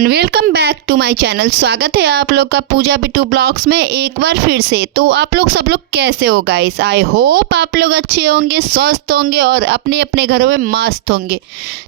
Everyone, welcome back to my channel. स्वागत है आप लोग का पूजा बिट्टू ब्लॉग्स में एक बार फिर से। तो आप लोग सब लोग कैसे हो गाइस? आई होप आप लोग अच्छे होंगे, स्वस्थ होंगे और अपने अपने घरों में मस्त होंगे।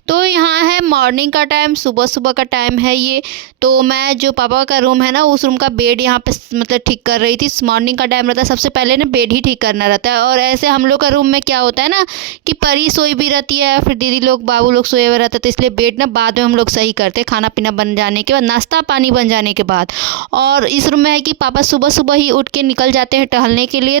तो यहाँ है मॉर्निंग का टाइम, सुबह सुबह का टाइम है ये। तो मैं जो पापा का रूम है ना, उस रूम का बेड यहाँ पे मतलब ठीक कर रही थी। मॉर्निंग का टाइम रहता है, सबसे पहले ना बेड ही ठीक करना रहता है। और ऐसे हम लोग का रूम में क्या होता है ना कि परी सोई भी रहती है, फिर दीदी लोग बाबू लोग सोए हुए रहते हैं। तो इसलिए बेड ना बाद में हम लोग सही करते हैं, खाना पीना बन जाने के बाद, नाश्ता पानी बन जाने के बाद। और इस रूम में है कि पापा सुबह सुबह ही उठ के निकल जाते हैं टहलने के लिए,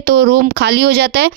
तो रूम खाली हो जाता है।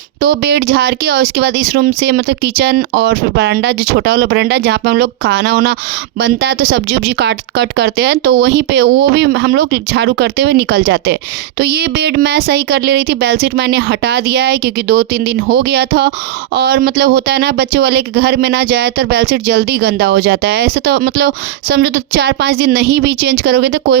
तो बेड झाड़ के और उसके बाद इस रूम से मतलब किचन और फिर बरामदा, जो छोटा वाला बरामदा जहाँ पे हम लोग खाना वाना बनता है, तो सब्जी उब्जी कट करते हैं, तो वहीं पे वो भी हम लोग झाड़ू करते हुए निकल जाते हैं। तो ये बेड मैं सही कर ले रही थी। बेडशीट मैंने हटा दिया है क्योंकि 2-3 दिन हो गया था। और मतलब होता है ना, बच्चे वाले के घर में ना ज़्यादातर बेडशीट जल्दी गंदा हो जाता है। ऐसे तो मतलब समझो तो 4-5 दिन नहीं भी चेंज करोगे तो कोई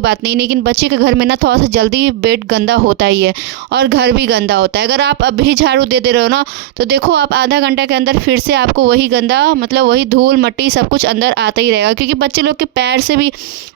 बात नहीं, लेकिन बच्चे के घर में ना थोड़ा सा जल्दी बेड गंदा होता ही है और घर भी गंदा होता है। अगर आप अभी झाड़ू दे रहे हो ना, तो देखो आप आधा घंटा के अंदर फिर से आपको वही गंदा, मतलब वही धूल मट्टी सब कुछ अंदर आता ही रहेगा, क्योंकि बच्चे लोग के पैर से भी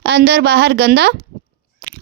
अंदर बाहर गंदा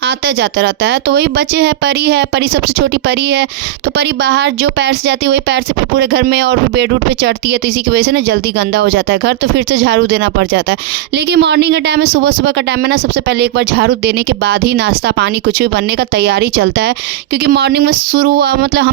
आता जाता रहता है। तो वही बच्चे है, परी सबसे छोटी परी है। तो परी बाहर जो पैर से जाती है वही पैर से फिर पूरे घर में और फिर बेड उड पे चढ़ती है, तो इसी की वजह से ना जल्दी गंदा हो जाता है घर, तो फिर से झाड़ू देना पड़ जाता है। लेकिन मॉर्निंग का टाइम में, सुबह सुबह का टाइम में ना, सबसे पहले एक बार झाड़ू देने के बाद ही नाश्ता पानी कुछ भी बनने का तैयारी चलता है। क्योंकि मॉर्निंग में शुरू मतलब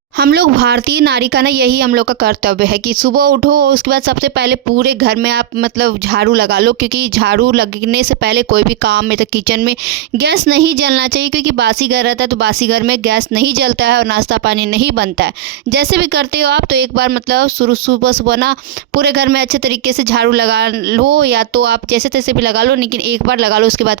हम लोग भारतीय नारी का ना यही हम लोग का कर्तव्य है कि सुबह उठो, उसके बाद सबसे पहले पूरे घर में आप मतलब झाड़ू लगा लो। क्योंकि झाड़ू लगने से पहले कोई भी काम में, तो किचन में गैस नहीं जलना चाहिए, क्योंकि बासी घर रहता है, तो बासी घर में गैस नहीं जलता है और नाश्ता पानी नहीं बनता है। जैसे भी करते हो आप, तो एक बार मतलब सुबह सुबह ना पूरे घर में अच्छे तरीके से झाड़ू लगा लो, या तो आप जैसे तैसे भी लगा लो, लेकिन एक बार लगा लो, उसके बाद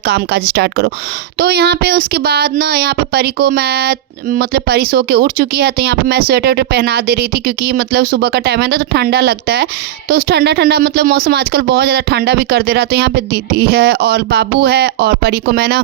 काम काज स्टार्ट करो। तो यहाँ पे उसके बाद ना, यहाँ पे परी को मैं मतलब परी सो के उठ चुकी है, तो यहाँ पे मैं स्वेटर वेटर पहना दे रही थी, क्योंकि मतलब सुबह का टाइम है ना, तो ठंडा लगता है। तो उस ठंडा मतलब मौसम आजकल बहुत ज़्यादा ठंडा भी कर दे रहा। तो यहाँ पे दीदी है और बाबू है, और परी को मैं ना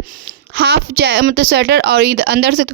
हाफ मतलब स्वेटर और अंदर से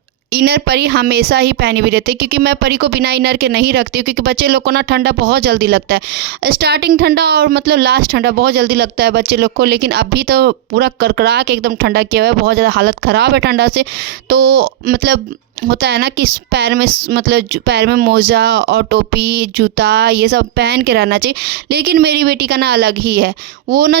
इनर परी हमेशा ही पहनी हुई रहती है, क्योंकि मैं परी को बिना इनर के नहीं रखती हूँ। क्योंकि बच्चे लोग को ना ठंडा बहुत जल्दी लगता है, स्टार्टिंग ठंडा और मतलब लास्ट ठंडा बहुत जल्दी लगता है बच्चे लोग को। लेकिन अभी तो पूरा करकरा के एकदम ठंडा किया हुआ है, बहुत ज़्यादा हालत ख़राब है ठंडा से। तो मतलब होता है ना कि पैर में मतलब पैर में मोजा और टोपी जूता ये सब पहन के रहना चाहिए। लेकिन मेरी बेटी का ना अलग ही है। वो ना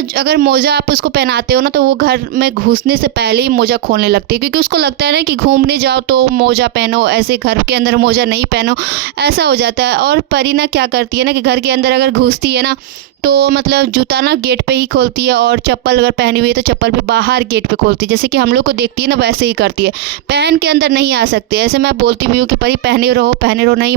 अगर मोजा आप उसको पहनाते हो ना, तो वो घर में घुसने से पहले ही मोजा खोलने लगती है, क्योंकि उसको लगता है ना कि घूमने जाओ तो मोजा पहनो, ऐसे घर के अंदर मोजा नहीं पहनो, ऐसा हो जाता है। और परी ना क्या करती है ना कि घर के अंदर अगर घुसती है ना, तो मतलब जूता ना गेट पे ही खोलती है, और चप्पल अगर पहनी हुई है तो चप्पल भी बाहर गेट पे खोलती है। जैसे कि हम लोग को देखती है ना, वैसे ही करती है, पहन के अंदर नहीं आ सकते। ऐसे मैं बोलती भी हूँ कि परी पहने रहो, नहीं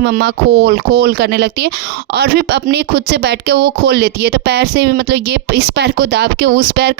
मम्मा खोल खोल करने लगती है, और फिर अपने खुद से बैठ के वो खोल लेती है। तो पैर से भी मतलब ये इस पैर को दाब के उस पैर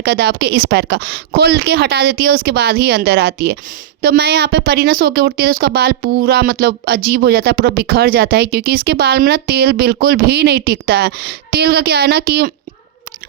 का दाब के इस पैर का खोल के हटा देती है, उसके बाद ही अंदर आती है। तो मैं यहाँ पे परी ना सो के उठती है, तो उसका बाल पूरा मतलब अजीब हो जाता है, पूरा बिखर जाता है, क्योंकि इसके बाल में ना तेल बिल्कुल भी नहीं टिकता है। तेल का क्या है ना कि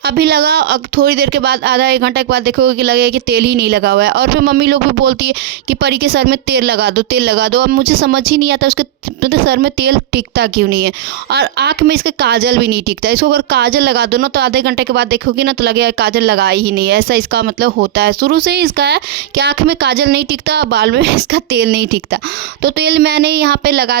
अभी लगा, अब थोड़ी देर के बाद, आधा 1 घंटा के बाद देखोगे कि लगेगा कि तेल ही नहीं लगा हुआ है। और फिर मम्मी लोग भी बोलती है कि परी के सर में तेल लगा दो, तेल लगा दो। अब मुझे समझ ही नहीं आता उसके मतलब सर में तेल टिकता क्यों नहीं है। और आँख में इसके काजल भी नहीं टिकता। इसको अगर काजल लगा दो ना, तो आधे घंटे के बाद देखोगे ना, तो लगेगा काजल लगाई ही नहीं है। ऐसा इसका मतलब होता है, शुरू से ही इसका है कि आँख में काजल नहीं टिकता, बाल में इसका तेल नहीं टिकता। तो तेल मैंने यहाँ पर लगा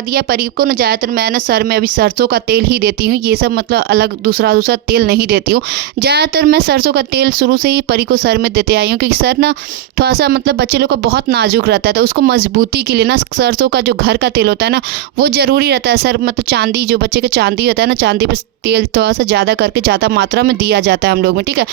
दिया परी को ना। ज़्यादातर मैं ना सर में अभी सरसों का तेल ही देती हूँ, ये सब मतलब अलग दूसरा तेल नहीं देती हूँ। ज़्यादातर मैं सरसों का तेल शुरू से ही परी को सर में देते आई हूँ, क्योंकि सर ना थोड़ा सा मतलब बच्चे लोग का बहुत नाजुक रहता है, तो उसको मजबूती के लिए ना सरसों का जो घर का तेल होता है ना, वो ज़रूरी रहता है। सर मतलब चांदी, जो बच्चे का चांदी होता है ना, चांदी पर तेल थोड़ा सा ज़्यादा करके ज़्यादा मात्रा में दिया जाता है हम लोग में, ठीक है।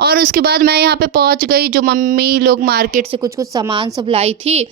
और उसके बाद मैं यहाँ पे पहुँच गई, जो मम्मी लोग मार्केट से कुछ सामान सब लाई थी,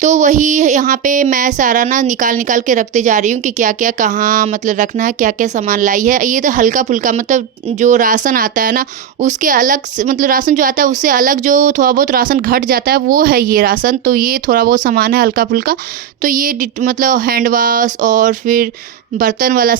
तो वही यहाँ पे मैं सारा ना निकाल के रखते जा रही हूँ कि क्या क्या कहाँ मतलब रखना है, क्या क्या सामान लाई है। ये तो हल्का फुल्का मतलब जो राशन आता है ना, उसके अलग मतलब राशन जो आता है उससे अलग जो थोड़ा बहुत राशन घट जाता है, वो है ये राशन। तो ये थोड़ा बहुत सामान है हल्का फुल्का। तो ये मतलब हैंड वाश, और फिर बर्तन वाला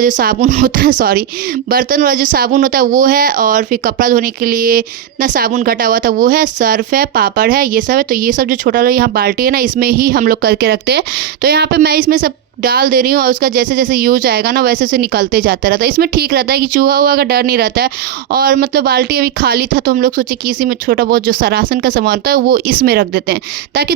जो साबुन होता है, बर्तन वाला जो साबुन होता है वो है, और फिर कपड़ा धोने के लिए ना साबुन घटा हुआ था वो है, सर्फ है, पापड़ है, ये सब है। तो ये सब जो छोटा वाला यहाँ बाल्टी है ना, इसमें ही हम लोग करके रखते हैं। तो यहाँ पे मैं इसमें सब डाल दे रही हूँ और उसका जैसे जैसे यूज आएगा ना वैसे से निकलते जाता रहता है। इसमें ठीक रहता है कि चूहा हुआ का डर नहीं रहता है। और मतलब बाल्टी अभी खाली था तो हम लोग सोचे कि इसी में छोटा बहुत जो राशन का सामान होता है वो इसमें रख देते हैं ताकि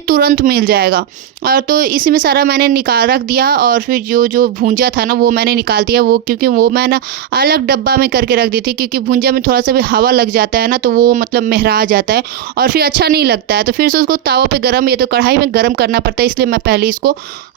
तुरंत मिल जाएगा। और तो इसी में सारा मैंने निकाल रख दिया और फिर जो जो भूंजा था ना वो मैंने निकाल दिया, वो क्योंकि वो मैं ना अलग डब्बा में करके रख दी थी, क्योंकि भुंजा में थोड़ा सा भी हवा लग जाता है ना तो वो मतलब महरा जाता है और फिर अच्छा नहीं लगता है। तो फिर से उसको तावा पे गरम या तो कढ़ाई में गरम करना पड़ता है, इसलिए मैं पहले इसको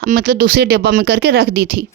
मतलब दूसरे डब्बा में करके रख दी थी।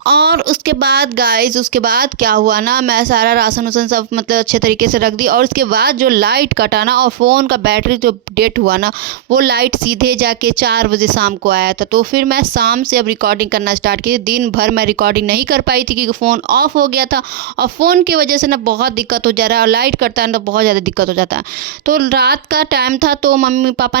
और उसके बाद गाइस, उसके बाद क्या हुआ ना, मैं सारा राशन वासन सब मतलब अच्छे तरीके से रख दी। और उसके बाद जो लाइट कटा ना और फ़ोन का बैटरी जो डेड हुआ ना, वो लाइट सीधे जाके 4 बजे शाम को आया था। तो फिर मैं शाम से अब रिकॉर्डिंग करना स्टार्ट की। दिन भर मैं रिकॉर्डिंग नहीं कर पाई थी क्योंकि फ़ोन ऑफ हो गया था और फ़ोन की वजह से ना बहुत दिक्कत हो जा रहा है और लाइट कटता है ना तो बहुत ज़्यादा दिक्कत हो जाता है। तो रात का टाइम था तो मम्मी पापा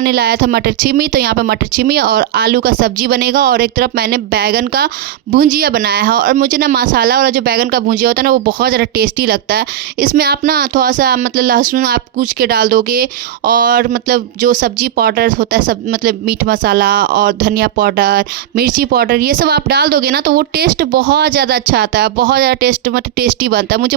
ने लाया था मटर छिमी, तो यहाँ पर मटर छिमी और आलू का सब्जी बनेगा और एक तरफ मैंने बैगन का भुंजिया बनाया है। और मुझे ना मसाला वाला जो बैगन का भुंजिया होता है ना वो बहुत ज़्यादा टेस्टी लगता है। इसमें आप ना थोड़ा सा मतलब लहसुन आप कूच के डाल दोगे और मतलब जो सब्जी पाउडर होता है सब मतलब मीट मसाला और धनिया पाउडर, मिर्ची पाउडर, ये सब आप डाल दोगे ना तो वो टेस्ट बहुत ज़्यादा अच्छा आता है, बहुत ज़्यादा टेस्ट मतलब टेस्टी बनता है। मुझे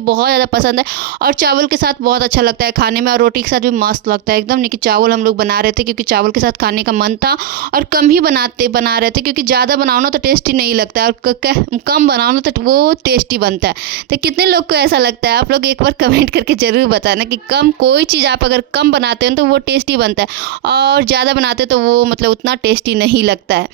बहुत ज़्यादा पसंद है और चावल के साथ बहुत अच्छा लगता है खाने में और रोटी के साथ भी मस्त लगता है एकदम। नहीं कि चावल हम लोग बना रहे थे क्योंकि चावल के साथ खाने का मन था और कम ही बना रहे थे क्योंकि ज़्यादा बनाओ ना तो टेस्टी नहीं लगता है और कम बनाओ ना तो वो टेस्टी बनता है। तो कितने लोग को ऐसा लगता है, आप लोग एक बार कमेंट करके ज़रूर बताना कि कम कोई चीज़ आप अगर कम बनाते हो तो वो टेस्टी बनता है और ज़्यादा बनाते तो वो मतलब उतना टेस्टी नहीं लगता है।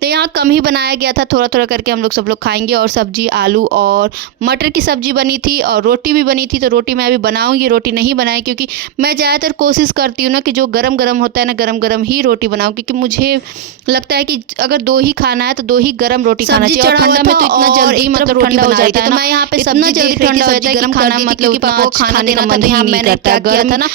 तो यहाँ कम ही बनाया गया था, थोड़ा थोड़ा करके हम लोग सब लोग खाएंगे। और सब्जी आलू और मटर की सब्जी बनी थी और रोटी भी बनी थी। तो रोटी मैं अभी बनाऊँगी, रोटी नहीं बनाई क्योंकि मैं ज़्यादातर कोशिश करती हूँ ना कि जो गरम गरम होता है ना गरम गरम ही रोटी बनाऊँ, क्योंकि मुझे लगता है कि अगर 2 ही खाना है तो 2 ही गरम रोटी खाना चाहिए। और ठंडा में तो इतना जल्दी मतलब ठंडा हो जाता है तो मैं यहाँ पे सब्जी जल्दी ठंडा हो जाता है गरम खाना मतलब पापा को खाने का मन ही नहीं करता। मैंने क्या था ना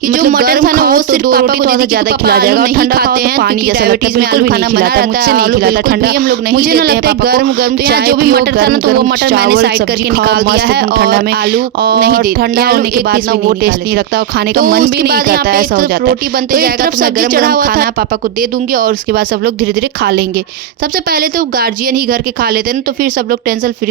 कि जो मटर था ना वो सिर्फ पापा को थोड़ा ज़्यादा खिला जाएगा और ठंडा खाते हैं पानी जैसा डायबिटीज में आलू खाना बना रहता है, मुझसे नहीं खिलाता ठंडा हम लोग नहीं। मुझे ना लगता है गरम गरम चाय जो भी मटर था ना तो वो मटर मैंने साइड करके निकाल दिया है ठंडा में। आलू नहीं दे ठंडा होने के बाद ना वो टेस्ट नहीं लगता और खाने का मन भी नहीं करता, ऐसा हो जाता है। रोटी बनते जाएगा तो मैं गरम गरम खाना पापा को दे दूंगी और उसके बाद सब लोग धीरे धीरे खा लेंगे। सबसे पहले तो गार्जियन ही घर के खा लेते हैं ना तो फिर सब लोग टेंशन फ्री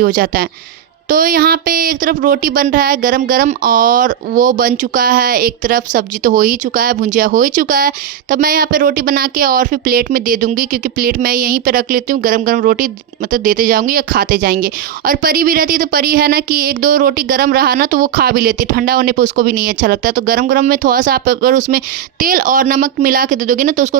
हो जाता है। तो यहाँ पे एक तरफ रोटी बन रहा है गरम गरम और वो बन चुका है, एक तरफ सब्जी तो हो ही चुका है, भुंजिया हो ही चुका है। तब मैं यहाँ पे रोटी बना के और फिर प्लेट में दे दूँगी क्योंकि प्लेट मैं यहीं पे रख लेती हूँ, गरम गरम रोटी मतलब देते जाऊँगी या खाते जाएंगे। और परी भी रहती है तो परी है ना कि 1-2 रोटी गरम रहा ना तो वो खा भी लेती है, ठंडा होने पर उसको भी नहीं अच्छा लगता है। तो गरम गरम में थोड़ा सा आप अगर उसमें तेल और नमक मिला के दे दोगे ना तो उसको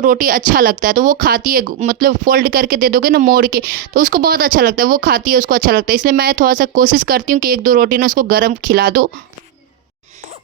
रोटी अच्छा लगता है, तो वो खाती है। मतलब फोल्ड करके दे दोगे ना मोड़ के तो उसको बहुत अच्छा लगता है, वो खाती है, उसको अच्छा लगता है। इसलिए मैं थोड़ा सा कोशिश करती हूँ कि 1-2 रोटी ना उसको गरम खिला दो।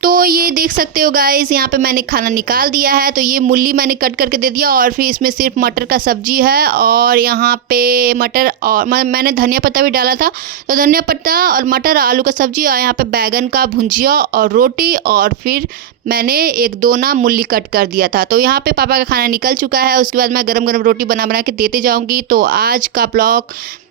तो ये देख सकते हो गाइस, यहाँ पे मैंने खाना निकाल दिया है। तो ये मूली मैंने कट करके दे दिया और फिर इसमें सिर्फ मटर का सब्जी है और यहाँ पे मटर और मैंने धनिया पत्ता भी डाला था। तो धनिया पत्ता और मटर आलू का सब्जी और यहाँ पे बैगन का भुंजिया और रोटी और फिर मैंने 1-2 ना मूली कट कर दिया था। तो यहाँ पे पापा का खाना निकल चुका है, उसके बाद मैं गरम गरम रोटी बना बना के देते जाऊँगी। तो आज का ब्लॉग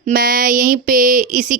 मैं यहीं पे इसी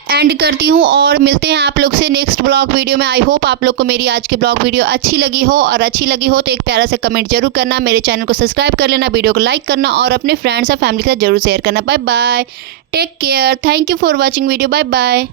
एंड करती हूँ और मिलते हैं आप लोग से नेक्स्ट ब्लॉग वीडियो में। आई होप आप लोग को मेरी आज की ब्लॉग वीडियो अच्छी लगी हो, और अच्छी लगी हो तो एक प्यारा सा कमेंट जरूर करना, मेरे चैनल को सब्सक्राइब कर लेना, वीडियो को लाइक करना और अपने फ्रेंड्स और फैमिली के साथ जरूर शेयर करना। Bye bye, take care, thank you for watching video, bye bye.